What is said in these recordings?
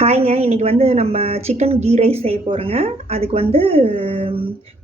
ஹாய்ங்க. இன்றைக்கி வந்து நம்ம சிக்கன் கீ ரைஸ் செய்ய போகிறோங்க. அதுக்கு வந்து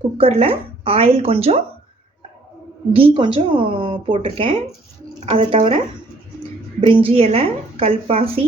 குக்கரில் ஆயில் கொஞ்சம், கீ கொஞ்சம் போட்டிருக்கேன். அதை தவிர பிரிஞ்சி இலை, கல்பாசி,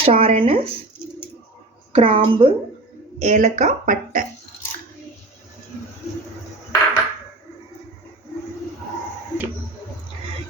ஸ்டார் அனீஸ், கிராம்பு, ஏலக்காய், பட்டை.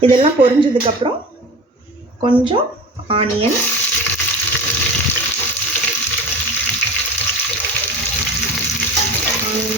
இதெல்லாம் பொரிஞ்சதுக்கப்புறம் கொஞ்சம் ஆனியன்,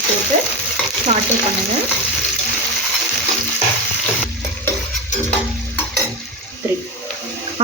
போட்டு சாட்டே பண்ணுங்கள். 3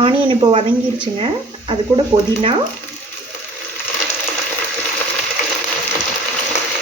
ஆனியன் இப்போ வதங்கிடுச்சுங்க. அது கூட புதினா,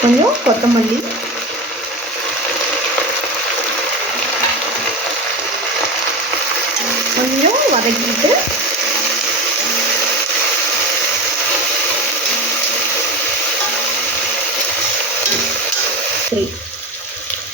கொஞ்சம் கொத்தமல்லி, கொஞ்சம் வதக்கிட்டு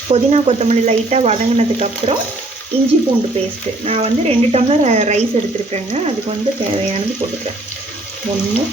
புதினா கொத்தமல்லி லைட்டாக வதங்கினதுக்கப்புறம் இஞ்சி பூண்டு பேஸ்ட்டு. நான் வந்து 2 டம்ளர் ரைஸ் எடுத்துருக்கேங்க. அதுக்கு வந்து தேவையானது போட்டுக்கிறேன். 1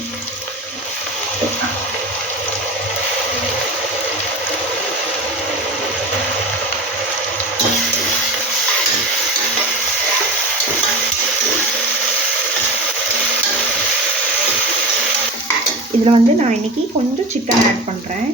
இதில் வந்து நான் இன்றைக்கி கொஞ்சம் சிக்கன் ஆட் பண்ணுறேன்.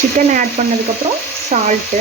சிக்கன் ஆட் பண்ணதுக்கப்புறம் சால்ட்டு,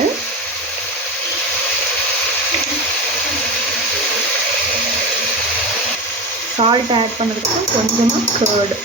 ஆட் பண்ணதுக்கப்புறம் கொஞ்சமாக கர்டு,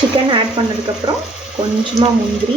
சிக்கன் ஆட் பண்ணதுக்கப்புறம் கொஞ்சமாக முந்திரி,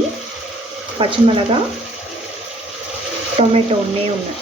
பச்சை மிளகாய், டொமேட்டோ ஒன்றே ஒன்று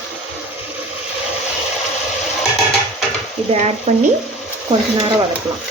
இதை ஆட் பண்ணி கொஞ்ச நேரம் வதக்கலாம்.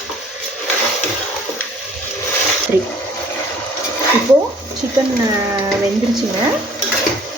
3 இப்போது சிக்கன் வெந்துருச்சுங்க.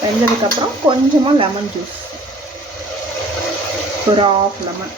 வெந்ததுக்கப்புறம் கொஞ்சமாக லெமன் ஜூஸ், ஒரு 1/2 லெமன்,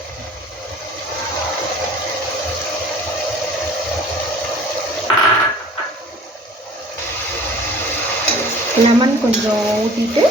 லெமன் கொஞ்சம் ஊற்றிட்டு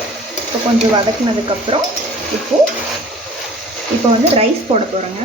இப்போ கொஞ்சம் வதக்குனதுக்கப்புறம் இப்போ வந்து ரைஸ் போட போகிறேங்க.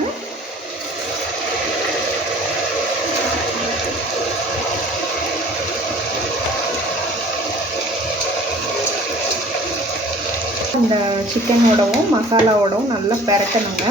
இந்த சிக்கனோடவும் மசாலாவோடவும் நல்லா பெரட்டணுங்க.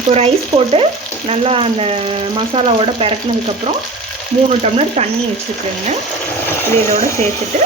இப்போ ரைஸ் போட்டு நல்லா அந்த மசாலாவோட பெரட்டினதுக்கப்புறம் 3 டம்ளர் தண்ணி வச்சுருக்கேங்க. இது இதோட சேர்த்துட்டு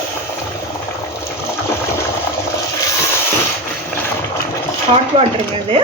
ஹாட் வாட்டருங்க இது.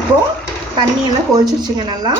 இப்போது தண்ணியெல்லாம் கொதிச்சிருச்சுங்க. நல்லா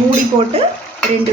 மூடி போட்டு 2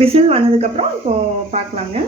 விசில் வந்ததுக்கப்புறம் இப்போது பார்க்கலாங்க.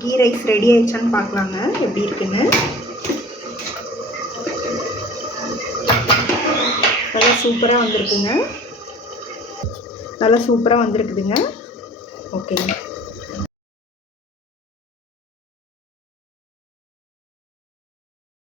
கீ ரைஸ் ரெடி ஆயிடுச்சான்னு பார்க்கலாங்க எப்படி இருக்குன்னு. நல்லா சூப்பராக வந்திருக்குங்க. ஓகேங்க.